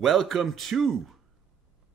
Welcome to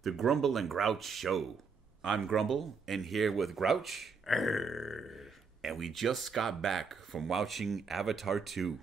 the Grumble and Grouch show. I'm Grumble, and here with Grouch. And we just got back from watching Avatar 2.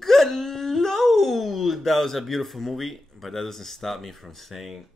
Good Lord! That was a beautiful movie, but that doesn't stop me from saying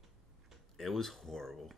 it was horrible.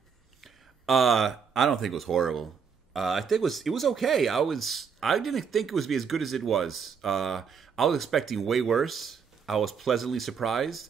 I don't think it was horrible. I think it was okay. I didn't think it was as good as it was. I was expecting way worse. I was pleasantly surprised.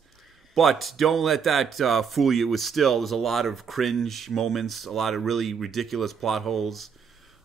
But don't let that fool you. It was there's a lot of cringe moments, a lot of really ridiculous plot holes,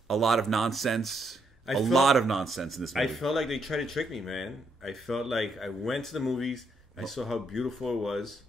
a lot of nonsense. A lot of nonsense in this movie. I felt like they tried to trick me, man. I felt like I went to the movies, I saw how beautiful it was,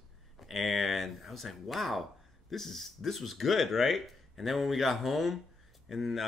and I was like, wow, this was good, right? And then when we got home and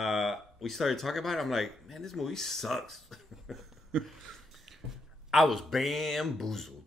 we started talking about it, I'm like, man, this movie sucks. I was bamboozled.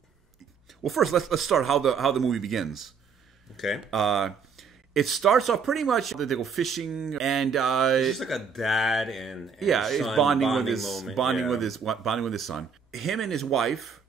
Well, first let's start how the movie begins. Okay. It starts off pretty much they go fishing and it's just like a dad and it's son bonding with his son. Him and his wife,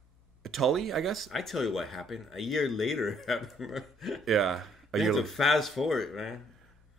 Tully, I guess. I tell you what happened a year later. Yeah, a year. Fast forward, man.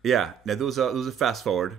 Yeah, now there was a fast forward.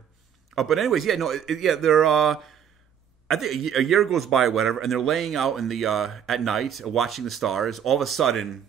But anyways, they're. I think a year goes by, or whatever, and they're laying out in the at night, watching the stars. All of a sudden,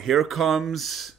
here comes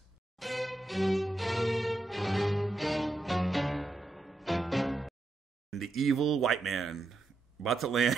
the evil white man about to land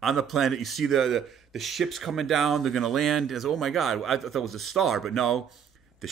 on the planet. You see the ships coming down. They're going to land. As oh my god, I thought it was a star, but no, the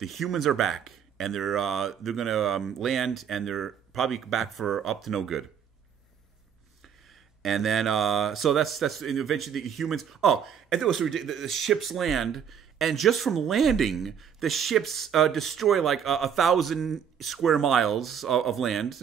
humans are back, and they're going to land, and they're probably back for up to no good. And then, so that's and eventually the humans. Oh, and there was the ships land, and just from landing, the ships destroy like 1,000 square miles of land.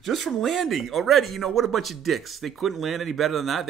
Just from landing already, what a bunch of dicks! They couldn't land any better than that.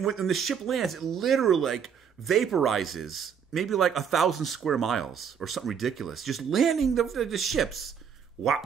When the ship lands, it literally like vaporizes maybe like 1,000 square miles or something ridiculous. Just landing the ships. Wow!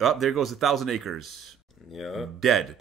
Oh, there goes 1,000 acres. Yeah, dead.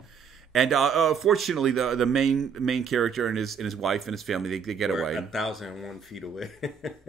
And fortunately, the main character and his wife and his family they get away. 1,001 feet away.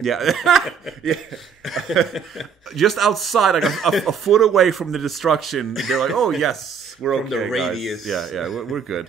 Yeah, yeah. Just outside, like a foot away from the destruction. They're like, "Oh yes, we're okay." From the radius. Guys. Yeah, we're good.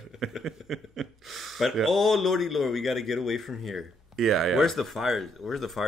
But oh lordy lord, we got to get away from here. Yeah. Where's the fire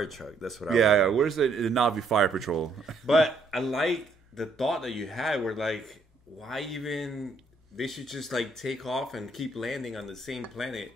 truck? That's what I. Yeah. Where's the Na'vi fire patrol? But I like the thought that you had. Where like, why even? They should just like take off and keep landing on the same planet,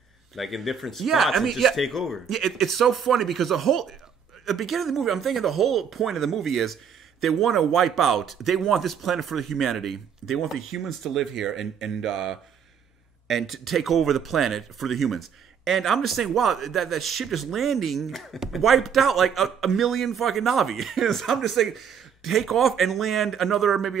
like in different spots, and just take over. Yeah, it's so funny because the beginning of the movie, I'm thinking the whole point of the movie is they want to wipe out. They want this planet for the humanity. They want the humans to live here and to take over the planet for the humans. And I'm just saying, wow, that ship just landing wiped out like a million fucking Na'vi. So I'm just saying. Take off and land another maybe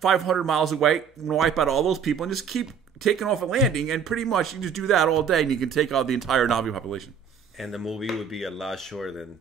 500 miles away, wipe out all those people, and just keep taking off and landing. And pretty much you just do that all day, and you can take out the entire Na'vi population. And the movie would be a lot shorter than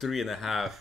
3.5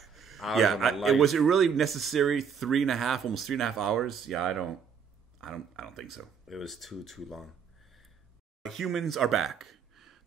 hours. Yeah, of my life. Was it really necessary? 3.5, almost 3.5 hours? Yeah, I don't think so. It was too long. Humans are back.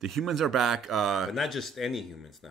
The humans are back, but not just any humans now.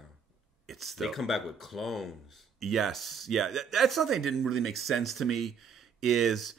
They come back with clones. Yes, yeah. That's something that didn't really make sense to me, is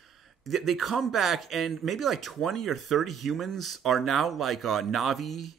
they come back and maybe like 20 or 30 humans are now like Na'vi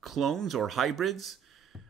clones or hybrids.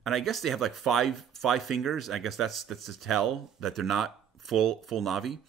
And I guess they have like five fingers. I guess that's to tell that they're not full Na'vi.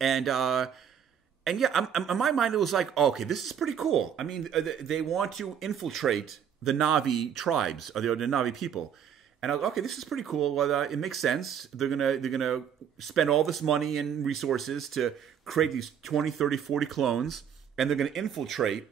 And yeah, in my mind it was like, okay, this is pretty cool. I mean, they want to infiltrate the Na'vi tribes or the Na'vi people. And I was okay. This is pretty cool. Well, it makes sense. They're gonna spend all this money and resources to create these 20, 30, 40 clones, and they're gonna infiltrate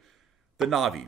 the Na'vi.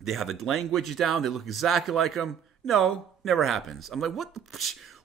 They have the language down. They look exactly like them. No, never happens. I'm like, what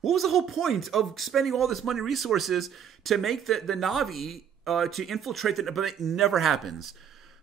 was the whole point of spending all this money and resources to make the Na'vi to infiltrate them? But it never happens.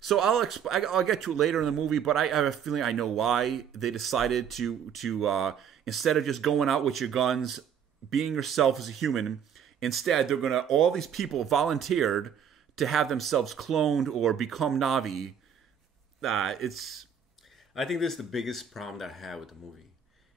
So I'll get to it later in the movie, but I have a feeling I know why they decided to instead of just going out with your guns, being yourself as a human, instead they're all these people volunteered to have themselves cloned or become Na'vi. I think this is the biggest problem that I had with the movie.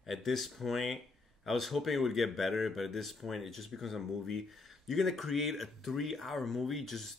At this point, I was hoping it would get better, but at this point, it just becomes a movie. You're gonna create a 3-hour movie just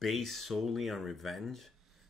based solely on revenge.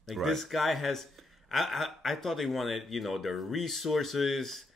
Like this guy has. I thought they wanted, their resources.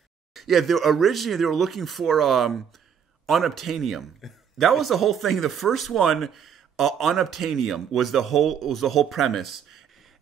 Yeah, originally they were looking for unobtainium. That was the whole thing. The first one, unobtainium, was the whole premise.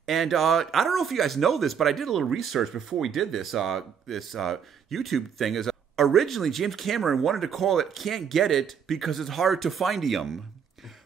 And I don't know if you guys know this, but I did a little research before we did this YouTube thing. Is originally James Cameron wanted to call it "Can't Get It" because it's hard to findium,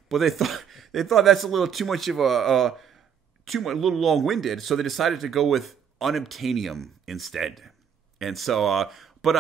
but they thought that's a little too much of a little long-winded, so they decided to go with unobtainium instead. And so, but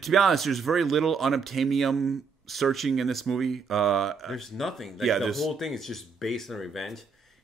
to be honest, there's very little unobtainium searching in this movie. There's nothing. The whole thing is just based on revenge,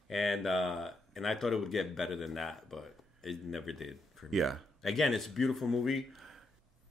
and I thought it would get better than that, but it never did for me. Yeah. Again, it's a beautiful movie.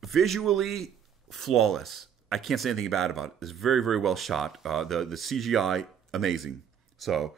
Visually Flawless. I can't say anything bad about it. It's very, very well shot. The CGI, amazing. So,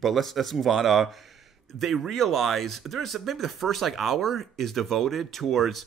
but let's move on. They realize there's maybe the first hour is devoted towards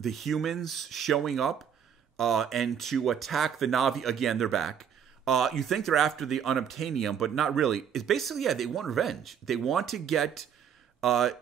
the humans showing up and to attack the Na'vi again. They're back. You think they're after the unobtainium, but not really. It's basically, they want revenge. They want to get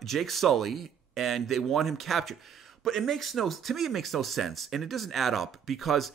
Jake Sully, and they want him captured. But it makes no sense, and it doesn't add up, because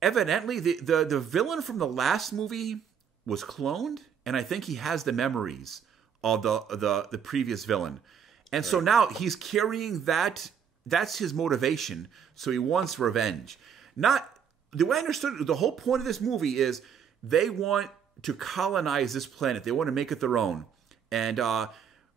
evidently the villain from the last movie was cloned, and I think he has the memories of the previous villain. And so now he's carrying that. That's his motivation. So he wants revenge. Not the way I understood it, the whole point of this movie is they want to colonize this planet. They want to make it their own. And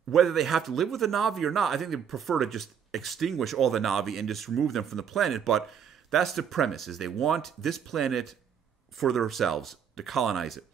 whether they have to live with the Na'vi or not, I think they prefer to just extinguish all the Na'vi and just remove them from the planet. But that's the premise, is they want this planet for themselves, to colonize it.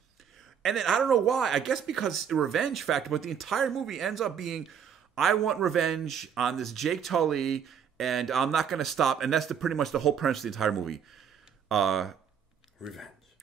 And then I don't know why. I guess because the revenge factor, but the entire movie ends up being, I want revenge on this Jake Tully, and I'm not going to stop. And that's pretty much the whole premise of the entire movie.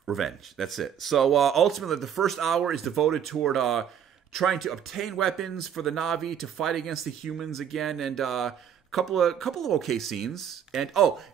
Revenge. That's it. So ultimately, the first hour is devoted toward trying to obtain weapons for the Na'vi to fight against the humans again, and a couple of okay scenes. And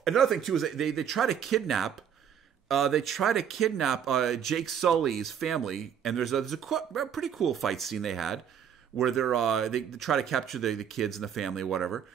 another thing too is they try to kidnap. Jake Sully's family, and there's a pretty cool fight scene they had where they try to capture the kids and the family or whatever.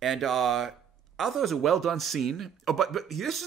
And I thought it was a well done scene. Oh, but this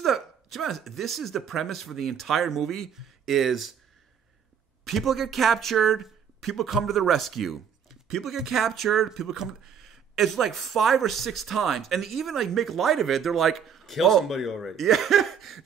is the premise for the entire movie: is people get captured, people come to the rescue. People get captured, people come. It's like 5 or 6 times, and they even make light of it. They're like, kill somebody already. Yeah,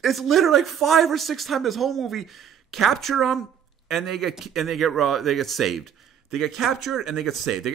it's literally 5 or 6 times this whole movie. Capture them, and they get saved. They get captured and they get saved.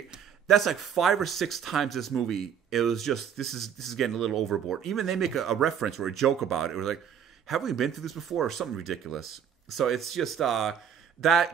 That's 5 or 6 times this movie. It was just this is getting a little overboard. Even they make a reference or a joke about it. It was like, have we been through this before, or something ridiculous? So it's just that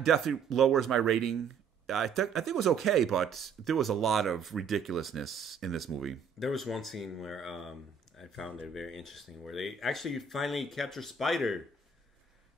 definitely lowers my rating. I think it was okay, but there was a lot of ridiculousness in this movie. There was one scene where I found it very interesting, where they actually finally capture Spider.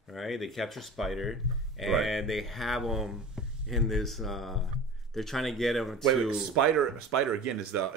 Right? They capture Spider, and they have him in this. They're trying to get him to. Wait, Spider again is the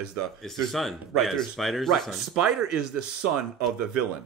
son, right? Yeah, Spider's the son. Spider is the son of the villain.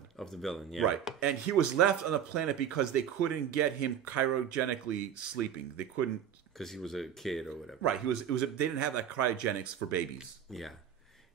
Yeah. Right, and he was left on the planet because they couldn't get him cryogenically sleeping. They couldn't. Because he was a kid or whatever. Right. They didn't have that cryogenics for babies. Yeah.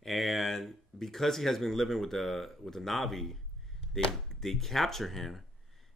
And because he has been living with the Na'vi, they capture him,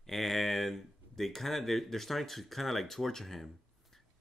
and they're starting to kind of torture him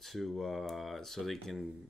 so they can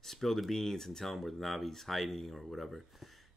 spill the beans and tell him where the Na'vi's hiding or whatever.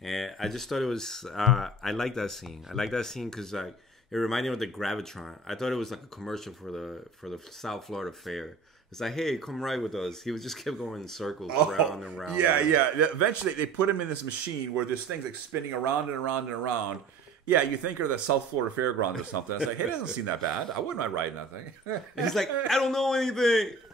And I just thought it was I like that scene. I like that scene because it reminded me of the Gravitron. I thought it was like a commercial for the South Florida Fair. It's like, hey, come ride with us. He just kept going in circles, round and round. Yeah. Eventually, they put him in this machine where this thing's spinning around and around and around. Yeah, you think of the South Florida Fairground or something. It's like, hey, it doesn't seem that bad. I wouldn't mind riding that thing. And he's like, I don't know anything.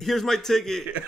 Here's my ticket.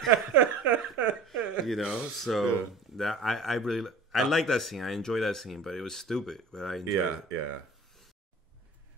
So that I really like that scene. I enjoy that scene, but it was stupid. But I enjoyed it.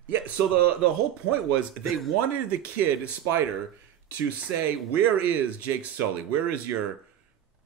Yeah, so the whole point was they wanted the kid, Spider, to say, where is Jake Sully? Where is your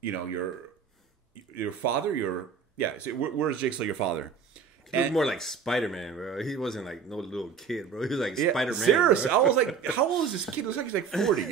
your father, So where's Jake Sully, your father? He was more like Spider-Man, bro. He wasn't like no little kid, bro. He was like Spider-Man. Seriously, bro. I was like, how old is this kid? It looks like he's like 40.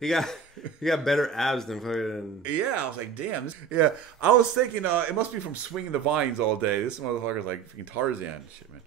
he got better abs than fucking. Yeah, I was like, damn. Yeah, I was thinking it must be from swinging the vines all day. This motherfucker's like freaking Tarzan and shit, man.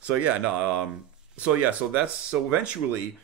So yeah, no. So eventually,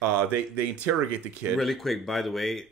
they interrogate the kid. Really quick, by the way,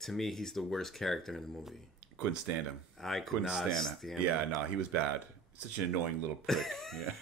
to me, he's the worst character in the movie. Couldn't stand him. I couldn't stand him. Yeah, no, he was bad. Such an annoying little prick.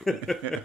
Yeah.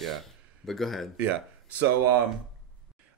Yeah. But go ahead. Yeah. So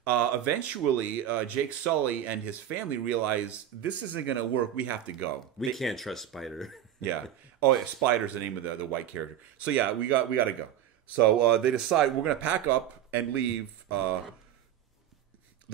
eventually, Jake Sully and his family realize this isn't going to work. We have to go. We can't trust Spider. Yeah. Oh, yeah, Spider's the name of the white character. So yeah, we got to go. So they decide we're going to pack up and leave the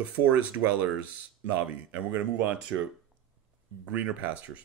forest dwellers, Navi, and we're going to move on to greener pastures.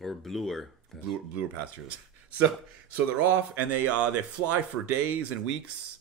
Or bluer pastures. So they're off and they fly for days and weeks,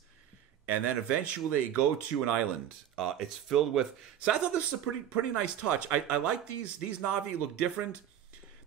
and then eventually they go to an island. It's filled with. So I thought this was a pretty nice touch. I like these Navi look different.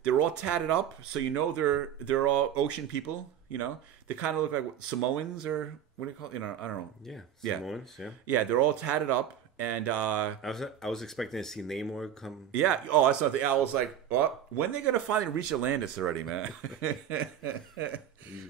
They're all tatted up, so they're all ocean people. They kind of look like Samoans or what do you call it? I don't know. Yeah, Samoans. Yeah. Yeah, they're all tatted up. And I was expecting to see Namor come. Yeah. Oh, that's something. I was like, well, when they gonna finally reach Atlantis already, man? These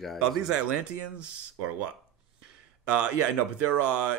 guys. Are these Atlanteans or what? Yeah, no, but they're. I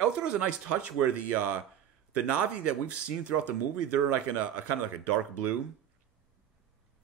thought it was a nice touch where the Na'vi that we've seen throughout the movie, they're like in a kind of like a dark blue.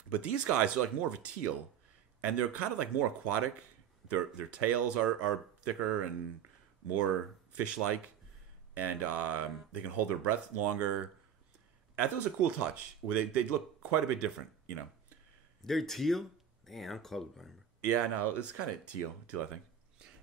But these guys are like more of a teal, and they're kind of like more aquatic. Their tails are thicker and more fish-like. And they can hold their breath longer. I thought it was a cool touch. Where they look quite a bit different, They're teal? Damn, I'm colorblind. Yeah, no, it's kind of teal, I think.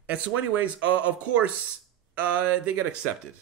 And so anyways, of course, they get accepted.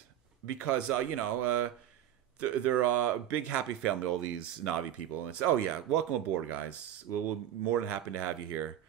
Because, they're a big happy family, all these Na'vi people. And it's, oh yeah, welcome aboard, guys. We're more than happy to have you here.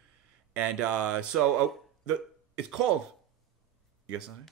And it's called... You guess something?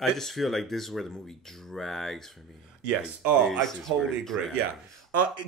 I just feel like this is where the movie drags for me. Yes. I totally agree. Yeah.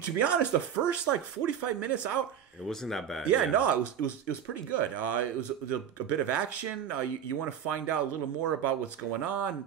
To be honest, the first 45 minutes out, it wasn't that bad. Yeah, no, it was pretty good. It was a bit of action. You want to find out a little more about what's going on.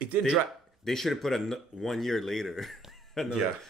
It didn't drag. They should have put 1 year later.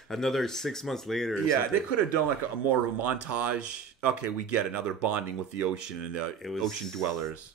Another 6 months later. Yeah, they could have done a more of a montage. Okay, we get another bonding with the ocean and the ocean dwellers.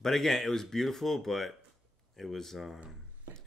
But again, it was beautiful, but it was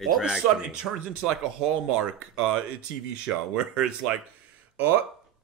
all of a sudden it turns into like a Hallmark TV show where it's like,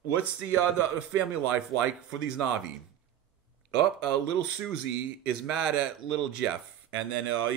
what's the family life like for these Na'vi? Little Susie is mad at little Jeff, and then a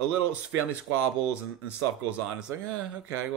little family squabbles and stuff goes on. It's like, okay.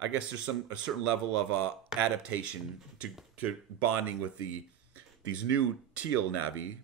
I guess there's a certain level of adaptation to bonding with these new teal Na'vi,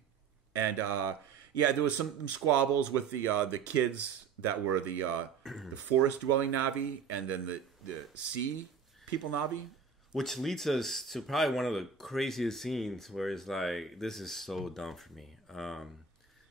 and there was some squabbles with the kids that were the forest dwelling Na'vi, and then the sea people Na'vi. Which leads us to probably one of the craziest scenes where it's like, this is so dumb for me.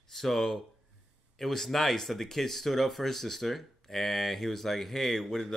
So it was nice that the kid stood up for his sister, and he was like, hey, what did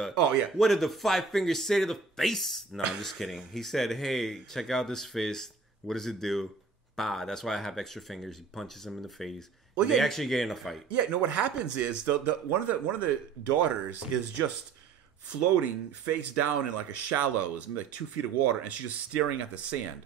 the 5 fingers say to the face? No, I'm just kidding. He said, hey, check out this fist. What does it do? Bah, that's why I have extra fingers. He punches him in the face. Well, they actually get in a fight. Yeah, no, what happens is one of the daughters is just floating face down in like a shallows, maybe like 2 feet of water, and she's just staring at the sand.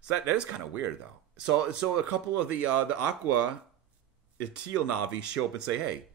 So that is kind of weird, though. So a couple of the teal Na'vi show up and say, hey,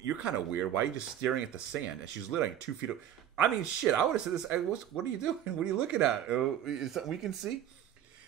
you're kind of weird. Why are you just staring at the sand? And she's literally like 2 feet. I mean, shit, I would have said this. What are you doing? What are you looking at? Is something we can see?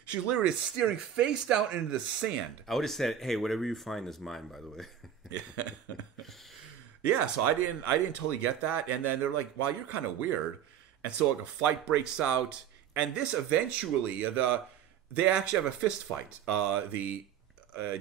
She's literally staring face down into the sand. I would have said, hey, whatever you find is mine, by the way. Yeah, so I didn't totally get that. And then they're like, wow, you're kind of weird. And so like a fight breaks out. And this eventually, they actually have a fist fight.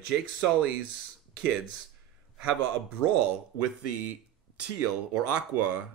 Jake Sully's kids have a brawl with the teal or aqua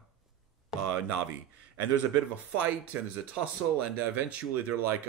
Na'vi. And there's a bit of a fight, and there's a tussle, and eventually they're like...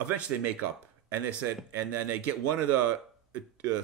Eventually they make up, and they said, and then they get one of the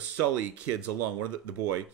Sully kids along, one of the boy,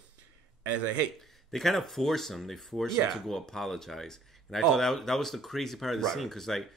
and they say, hey, They kind of force him. They force him to go apologize. And I thought that was the crazy part of the scene. Because, like,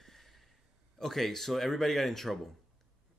okay, so everybody got in trouble.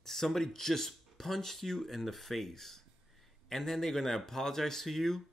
Somebody just punched you in the face. And then they're going to apologize to you,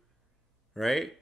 right?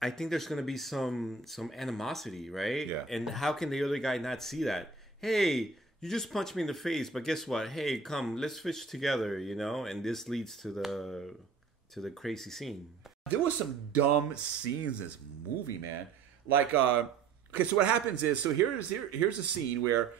I think there's going to be some animosity, right? Yeah. And how can the other guy not see that? Hey, you just punched me in the face, but guess what? Hey, come, let's fish together, you know? And this leads to the crazy scene. There was some dumb scenes in this movie, man. Like, okay, so what happens is, so here's a scene where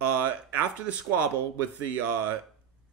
after the squabble with the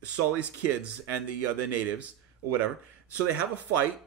Sully's kids and the natives or whatever, so they have a fight,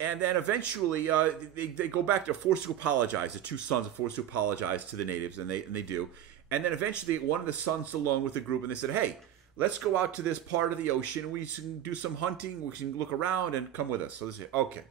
and then eventually they go back to forced to apologize. The two sons are forced to apologize to the natives, and they do. And then eventually one of the sons alone with the group, and they said, hey, let's go out to this part of the ocean. We can do some hunting. We can look around and come with us. So they say, okay.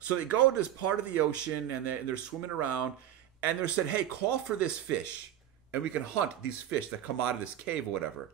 So they go to this part of the ocean, and they're swimming around, and they're said, hey, call for this fish, and we can hunt these fish that come out of this cave or whatever.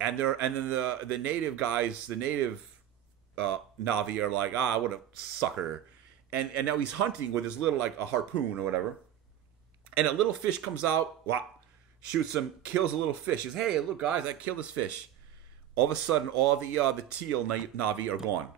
And then the native guys, the native Navi are like, what a sucker. And now he's hunting with his little, like, a harpoon or whatever. And a little fish comes out, wow, shoots him, kills a little fish. He says, hey, look, guys, I killed this fish. All of a sudden, all the teal Navi are gone.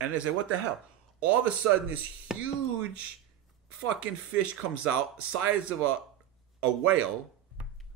And they say, what the hell? All of a sudden, this huge fucking fish comes out, size of a whale.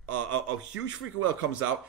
A huge freaking whale comes out.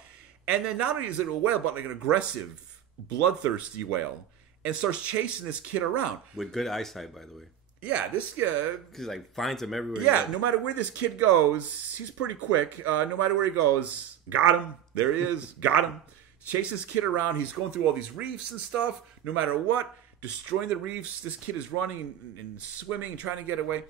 And then not only is it a whale, but like an aggressive, bloodthirsty whale. And starts chasing this kid around. With good eyesight, by the way. Yeah, this guy... Because, like, finds him everywhere. Yeah, no matter where this kid goes, he's pretty quick. No matter where he goes, got him. There he is. Got him. Chases this kid around. He's going through all these reefs and stuff. No matter what. Destroying the reefs. This kid is running and swimming and trying to get away.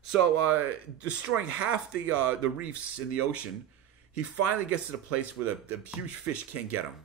So, destroying half the reefs in the ocean. He finally gets to the place where the huge fish can't get him.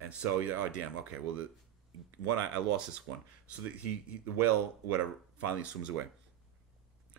And so, oh, damn, okay, well, I lost this one. So the whale, whatever, finally swims away.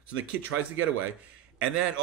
So the kid tries to get away, and then,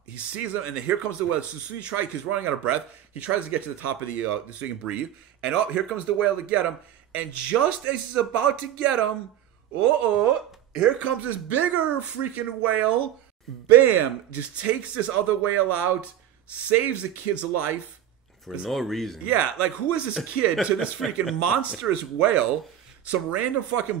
he sees him, and then here comes the whale. So he tries, he's running out of breath. He tries to get to the top of so he can breathe. And here comes the whale to get him. And just as he's about to get him, here comes this bigger freaking whale. Bam! Just takes this other whale out, saves the kid's life. For no reason. Yeah, like, who is this kid to this freaking monstrous whale? Some random fucking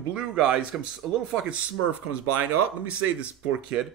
blue guy, a little fucking smurf comes by, and, let me save this poor kid.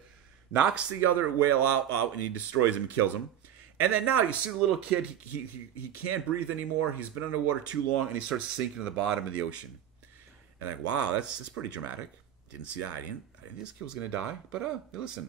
Knocks the other whale out, and he destroys him and kills him. And then now you see the little kid, he can't breathe anymore. He's been underwater too long, and he starts sinking to the bottom of the ocean. And like, wow, that's pretty dramatic. Didn't see that. I didn't think this kid was going to die. But listen,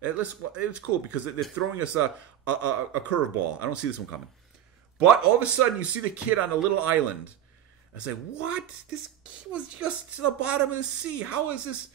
it's cool because they're throwing us a curveball. I don't see this one coming. But all of a sudden, you see the kid on a little island. I say, what? This kid was just to the bottom of the sea. How is this?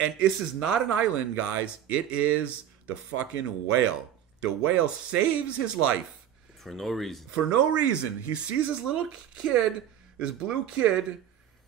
And this is not an island, guys. It is the fucking whale. The whale saves his life. For no reason. For no reason. He sees this little kid, this blue kid,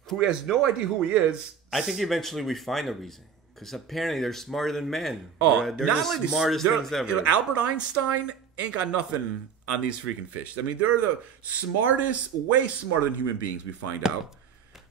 who has no idea who he is. I think eventually we find a reason. Because apparently they're smarter than men. Oh, they're the smartest things ever. Albert Einstein ain't got nothing on these freaking fish. I mean, they're the smartest, way smarter than human beings, we find out.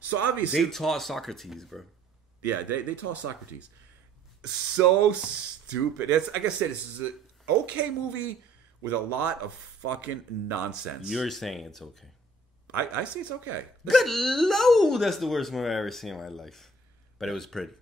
So obviously... They taught Socrates, bro. Yeah, they taught Socrates. So stupid. Like I said, this is an okay movie with a lot of fucking nonsense. You're saying it's okay. I say it's okay. Good Lord! That's the worst movie I've ever seen in my life. But it was pretty.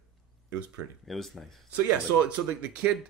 It was pretty. It was nice. So yeah, so the kid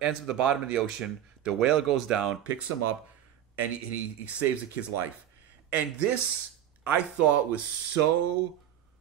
ends at the bottom of the ocean. The whale goes down, picks him up, and he saves the kid's life. And this, I thought, was so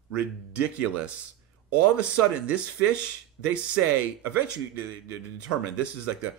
ridiculous. All of a sudden, this fish, they say, eventually they determine this is like the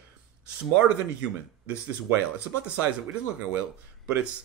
smarter than a human. This whale. It's about the size of, it doesn't look like a whale, but it's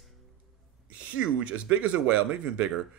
huge, as big as a whale, maybe even bigger,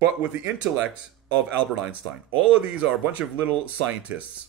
but with the intellect of Albert Einstein. All of these are a bunch of little scientists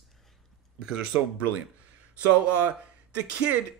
because they're so brilliant. So the kid,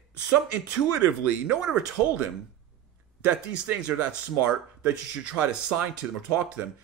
intuitively, no one ever told him that these things are that smart that you should try to sign to them or talk to them.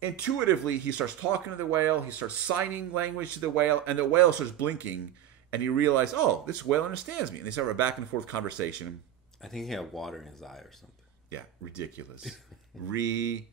Intuitively, he starts talking to the whale, he starts signing language to the whale, and the whale starts blinking, and he realized, oh, this whale understands me. And they start a back and forth conversation. I think he had water in his eye or something. Yeah, ridiculous. Ridiculous.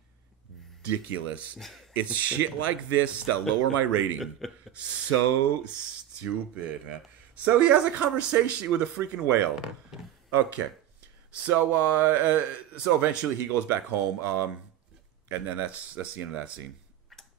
ridiculous. It's shit like this that lower my rating. So stupid, man. So he has a conversation with a freaking whale. Okay. So eventually he goes back home, and then that's the end of that scene.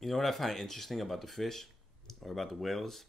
You know what I find interesting about the fish, or about the whales,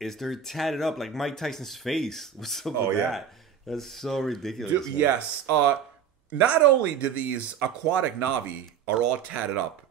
is they're tatted up like Mike Tyson's face. What's up with that? That's so ridiculous. Dude, yes. Not only do these aquatic Navi are all tatted up.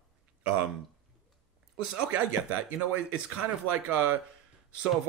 Listen, okay, I get that. You know, it's kind of like some of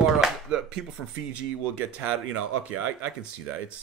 the people from Fiji will get tatted. You know, okay, I can see that.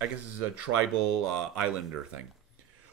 I guess it's a tribal islander thing.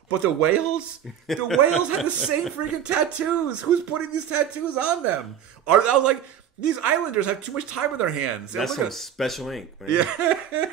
But the whales have the same freaking tattoos. Who's putting these tattoos on them? I was like, these islanders have too much time on their hands. That's some special ink, man. Yeah.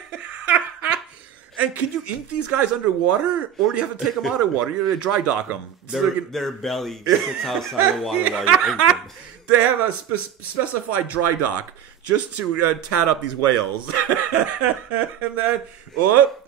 And can you ink these guys underwater, or do you have to take them out of water? You have to dry dock them. Their belly sits outside the water while you ink them. They have a specified dry dock just to tat up these whales. And then,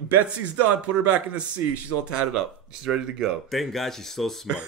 Betsy's done. Put her back in the sea. She's all tatted up. She's ready to go. Thank God she's so smart.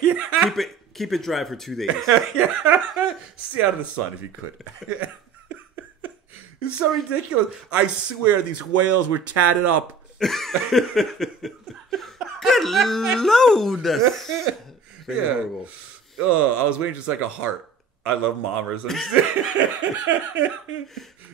Yeah. Keep it dry for 2 days. Yeah. Stay out of the sun if you could. It's so ridiculous. I swear these whales were tatted up. Good Lord. That's horrible. Oh, I was waiting just like a heart. I love mammers.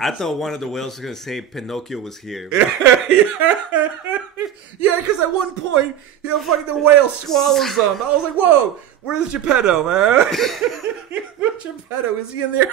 I thought one of the whales was going to say Pinocchio was here. Yeah, because at one point, fucking the whale swallows them. I was like, whoa, where's Geppetto, man? Where's Geppetto? Is he in there?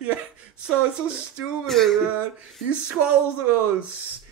Yeah, so it's so stupid, man. He swallows those.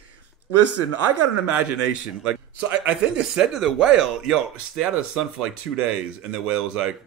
Listen, I got an imagination. Like, so I think they said to the whale, "Yo, stay out of the sun for like 2 days," and the whale was like,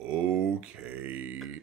"Okay."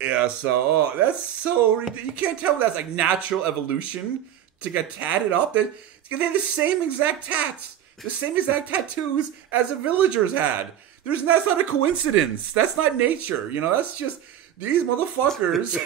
Yeah, so that's so ridiculous. You can't tell me that's like natural evolution to get tatted up. They have the same exact tats, the same exact tattoos as the villagers had. That's not a coincidence. That's not nature. That's just these motherfuckers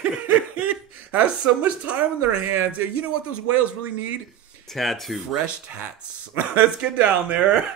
have so much time on their hands. You know what those whales really need? Tattoos. Fresh tats. Let's get down there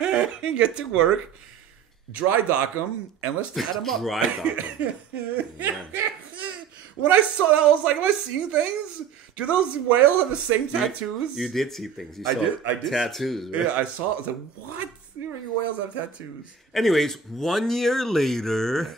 and get to work. Dry dock them and let's tat them up. Dry dock them. Yeah. When I saw that, I was like, am I seeing things? Do those whales have the same tattoos? You did see things. You saw I did. Tattoos. Right? Yeah, I saw it. I was like, what? Whales have tattoos. Anyways, 1 year later.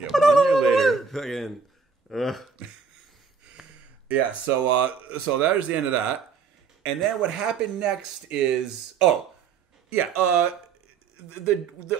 Yeah, 1 year later. Fucking. Yeah, so there's the end of that. And then what happened next is, the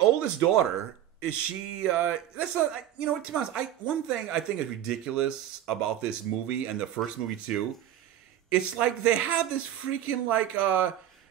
oldest daughter is she. That's not, to be honest, one thing I think is ridiculous about this movie and the first movie too. It's like they have this freaking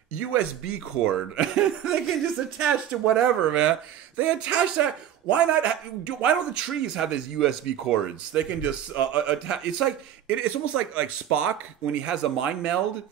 USB cord. They can just attach to whatever, man. They attach that. Why don't the trees have these USB cords? They can just attach. It's like it's almost like Spock when he has a mind meld.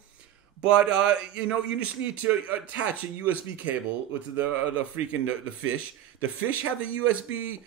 But you just need to attach a USB cable with the fish. The fish have the USB.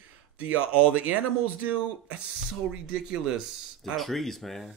All the animals do. That's so ridiculous. The trees, man.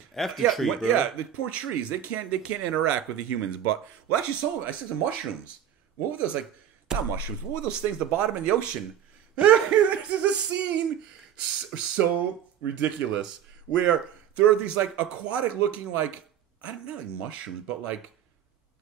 Tree, bro. Yeah, the poor trees. They can't interact with the humans. But actually, I said some mushrooms. What were those? Like, not mushrooms. What were those things? The bottom in the ocean. There's a scene so ridiculous where there are these like aquatic looking like, I don't know, like mushrooms, but like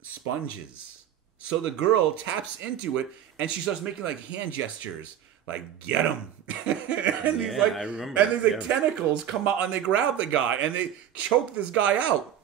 sponges. So the girl taps into it and she starts making like hand gestures. Like, get him. And I remember. And these tentacles come out and they grab the guy and they choke this guy out.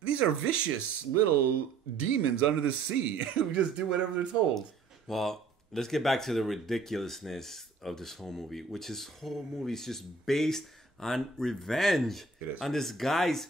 These are vicious little demons under the sea who just do whatever they're told. Well, let's get back to the ridiculousness of this whole movie, which this whole movie is just based on revenge. It is. On this guy's.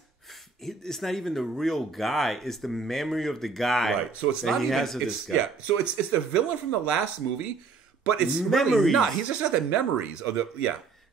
It's not even the real guy. It's the memory of the guy. Right. So it's not even. This guy. Yeah. So it's the villain from the last movie. But it's memories. Really not. He's just got the memories of the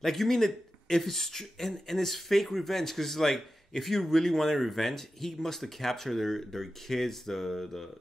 Like, you mean that if it's and it's fake revenge, because it's like, if you really wanted revenge, he must have captured their kids, the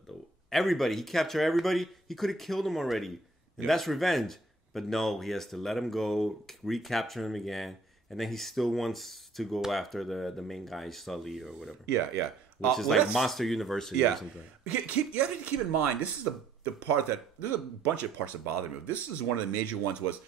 everybody. He captured everybody. He could have killed them already, and that's revenge. But no, he has to let him go, recapture him again, and then he still wants to go after the main guy, Sully or whatever. Yeah. which is like Monster University or something. You have to keep in mind, this is the part that, there's a bunch of parts that bother me. This is one of the major ones, was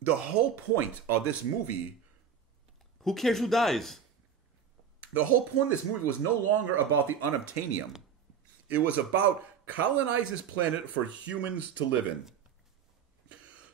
the whole point of this movie. Who cares who dies? The whole point of this movie was no longer about the unobtainium. It was about colonizing this planet for humans to live in.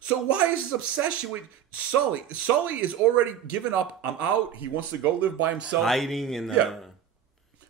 So why is this obsession with Sully? Sully is already given up. I'm out. He wants to go live by himself. Hiding in the... Yeah.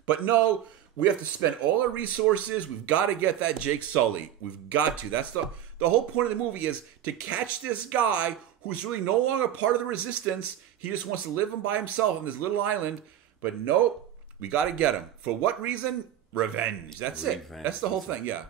But no, we have to spend all our resources. We've got to get that Jake Sully. We've got to. That's the whole point of the movie, is to catch this guy who's really no longer part of the resistance. He just wants to live by himself on this little island. But no, we got to get him. For what reason? Revenge. That's it. That's the whole thing. Yeah.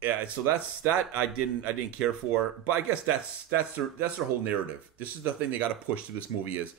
Yeah, so that I didn't care for, but I guess that's their whole narrative. This is the thing they got to push through this movie, is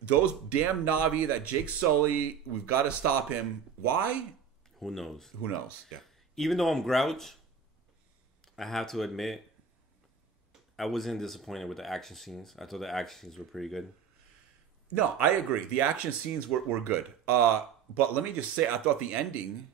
those damn Na'vi, that Jake Sully, we've got to stop him. Why? Who knows? Who knows? Yeah. Even though I'm Grouch, I have to admit, I wasn't disappointed with the action scenes. I thought the action scenes were pretty good. No, I agree. The action scenes were good. But let me just say, I thought the ending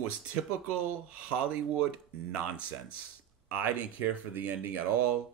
was typical Hollywood nonsense. I didn't care for the ending at all.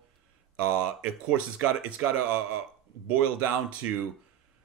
Of course, it's got to boil down to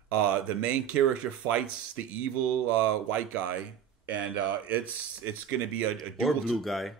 the main character fights the evil white guy, and it's going to be a duel, or blue guy.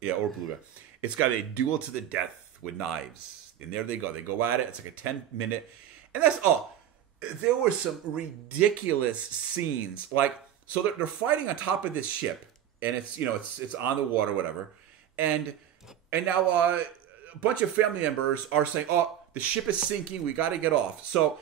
Yeah, or blue guy. It's got a duel to the death with knives, and there they go. They go at it. It's like a 10-minute, and that's all. There were some ridiculous scenes, like. So they're fighting on top of this ship, and it's on the water, whatever, and now a bunch of family members are saying, "Oh, the ship is sinking. We got to get off." So,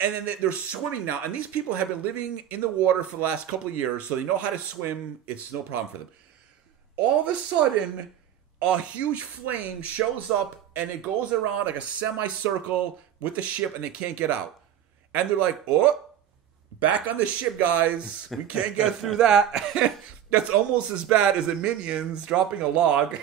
and then they're swimming now, and these people have been living in the water for the last couple of years, so they know how to swim. It's no problem for them. All of a sudden, a huge flame shows up, and it goes around like a semicircle with the ship, and they can't get out, and they're like, "Oh." Back on the ship, guys. We can't get through that. That's almost as bad as the Minions dropping a log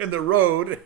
in the road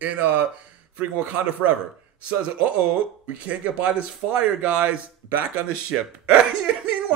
in freaking Wakanda Forever. So I was like, we can't get by this fire, guys. Back on the ship.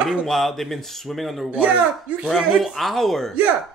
Meanwhile, they've been swimming underwater for a whole hour. Yeah.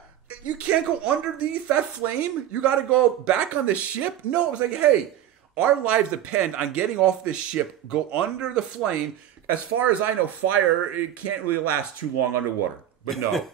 You can't go underneath that flame. You got to go back on the ship. No, it was like, hey, our lives depend on getting off this ship, go under the flame. As far as I know, fire, it can't really last too long underwater. But no.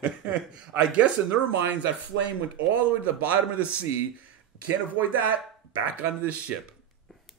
I guess in their minds, that flame went all the way to the bottom of the sea. Can't avoid that. Back onto the ship.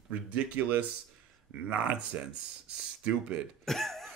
Ridiculous. Nonsense. Stupid.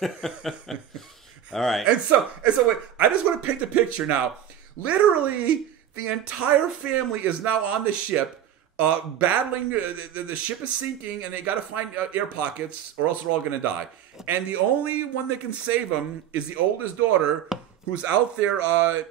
All right. And so wait, I just want to paint the picture now. Literally, the entire family is now on the ship. Battling, the ship is sinking, and they got to find air pockets, or else they're all going to die. And the only one that can save them is the oldest daughter, who's out there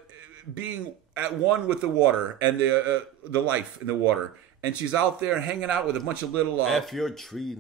being at one with the water and the life in the water. And she's out there hanging out with a bunch of little F your tree.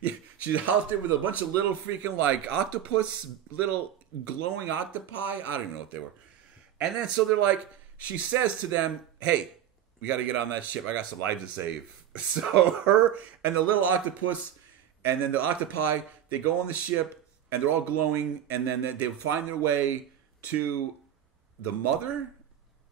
Yeah, she's out there with a bunch of little freaking like octopus, little glowing octopi. I don't even know what they were. And then so they're like, she says to them, "Hey, we got to get on that ship. I got some lives to save." So her and the little octopus and then the octopi, they go on the ship and they're all glowing. And then they find their way to the mother,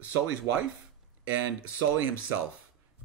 Sully's wife, and Sully himself.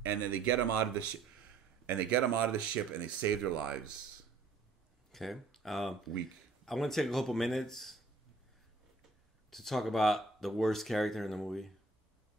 And then they get him out of the ship. And they get him out of the ship and they save their lives. Okay. Weak. I want to take a couple minutes to talk about the worst character in the movie,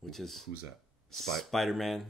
which is... Who's that? Spider-Man.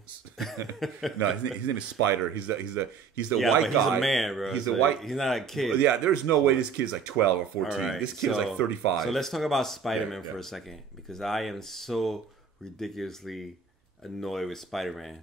No, his name is Spider. He's the yeah, white but guy. He's a man, bro. He's white. He's not a kid. Yeah, there's no way this kid's like 12 or 14. Right, this kid is like 35. So let's talk about Spider-Man for a second, because I am so ridiculously annoyed with Spider-Man.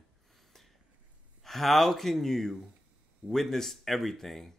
How can you witness everything,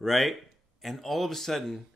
right? And all of a sudden,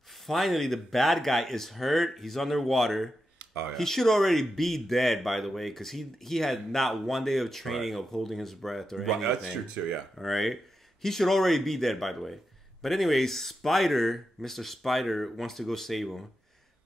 finally, the bad guy is hurt. He's underwater. Oh, yeah. He should already be dead, by the way, because he had not one day of training of holding his breath or anything. That's true too, yeah. All right? He should already be dead, by the way. But anyways, Mr. Spider wants to go save him.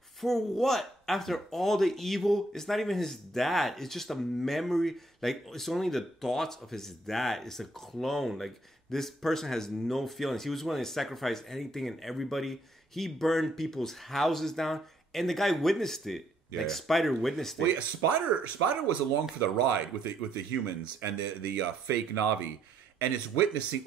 For what? After all the evil, it's not even his dad. It's just a memory. Like, it's only the thoughts of his dad. It's a clone. Like, This person has no feelings. He was willing to sacrifice anything and everybody. He burned people's houses down, and the guy witnessed it. Yeah, like yeah. Spider witnessed it. Well, yeah, Spider was along for the ride with the humans and the fake Navi, and is witnessing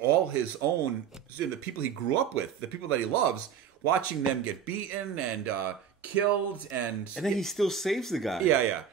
all his own, the people he grew up with, the people that he loves, watching them get beaten and killed, and then he still saves the guy. Yeah.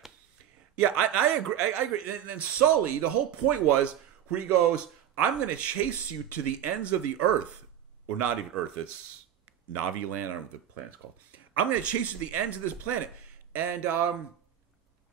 I agree. I agree. And then Sully, the whole point was where he goes, "I'm going to chase you to the ends of the earth," or not even Earth. It's Navi land. I don't know what the planet's called. "I'm going to chase you to the ends of this planet." And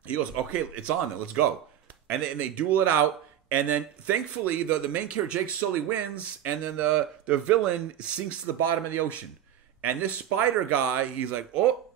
he goes, "Okay, it's on then. Let's go." And they duel it out. And then, thankfully, the main character, Jake Sully, wins. And then the villain sinks to the bottom of the ocean. And this Spider guy, he's like, "Oh,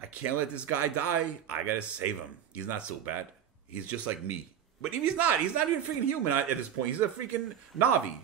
I can't let this guy die. I got to save him. He's not so bad. He's just like me." But he's not. He's not even freaking human at this point. He's a freaking Navi.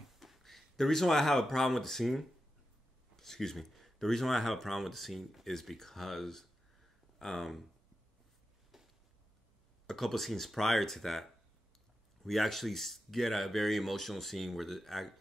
The reason why I have a problem with the scene... Excuse me. The reason why I have a problem with the scene is because... a couple scenes prior to that, we actually get a very emotional scene where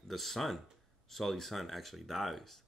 the son, Sully's son, actually dies.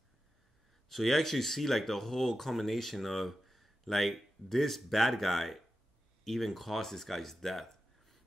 So you actually see like the whole culmination of like this bad guy even caused this guy's death,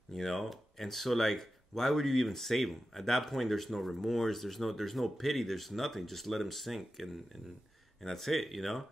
you know? And so like, why would you even save him? At that point, there's no remorse, there's no pity, there's nothing. Just let him sink and that's it, you know?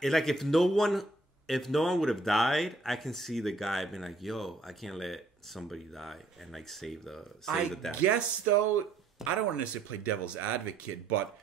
If no one would have died, I can see the guy being like, "Yo, I can't let somebody die," and like save the death. I guess though, I don't want to necessarily play devil's advocate, but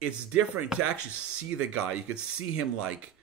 it's different to actually see the guy. You could see him like,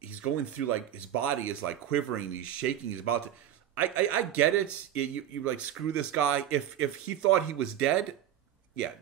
he's going through, like his body is like quivering, he's shaking, he's about to. I get it. You like, screw this guy. If he thought he was dead, yeah,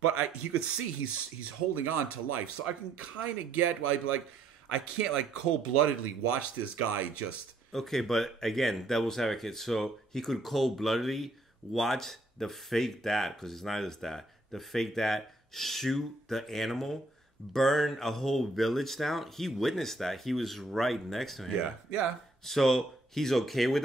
but you could see he's holding on to life, so I can kind of get why I'd be like, I can't like cold-bloodedly watch this guy just... Okay, but again, devil's advocate. So he could cold-bloodedly watch the fake dad, because it's not his dad, the fake dad shoot the animal, burn a whole village down. He witnessed that. He was right next to him. Yeah. So he's okay with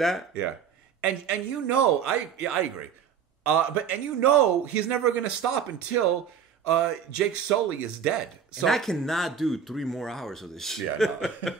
that? Yeah. And you know, I agree. But you know he's never going to stop until... Jake Sully is dead. So, and I cannot do 3 more hours of this shit. Yeah, no.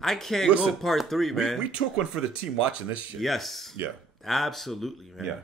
I can't go part 3, man. We took one for the team watching this shit. Yes. Yeah. Absolutely, man. Yeah.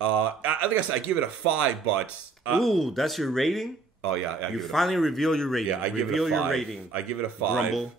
I think I give it a 5, but... ooh, that's your rating? Oh, yeah. You finally reveal your rating. Yeah, I give reveal it a 5. Your rating. I give it a 5. Grumble.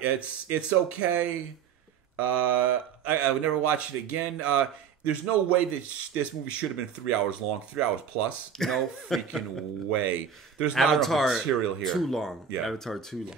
It's okay. I would never watch it again. There's no way that this movie should have been 3 hours long, 3 hours plus. No freaking way. There's not enough material here. Too long. Yeah. Avatar too long.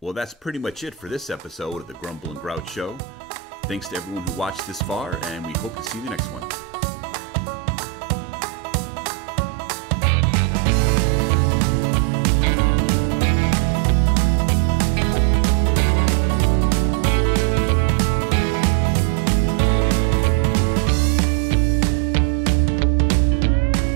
Well, that's pretty much it for this episode of the Grumble and Grouch Show. Thanks to everyone who watched this far, and we hope to see you in the next one.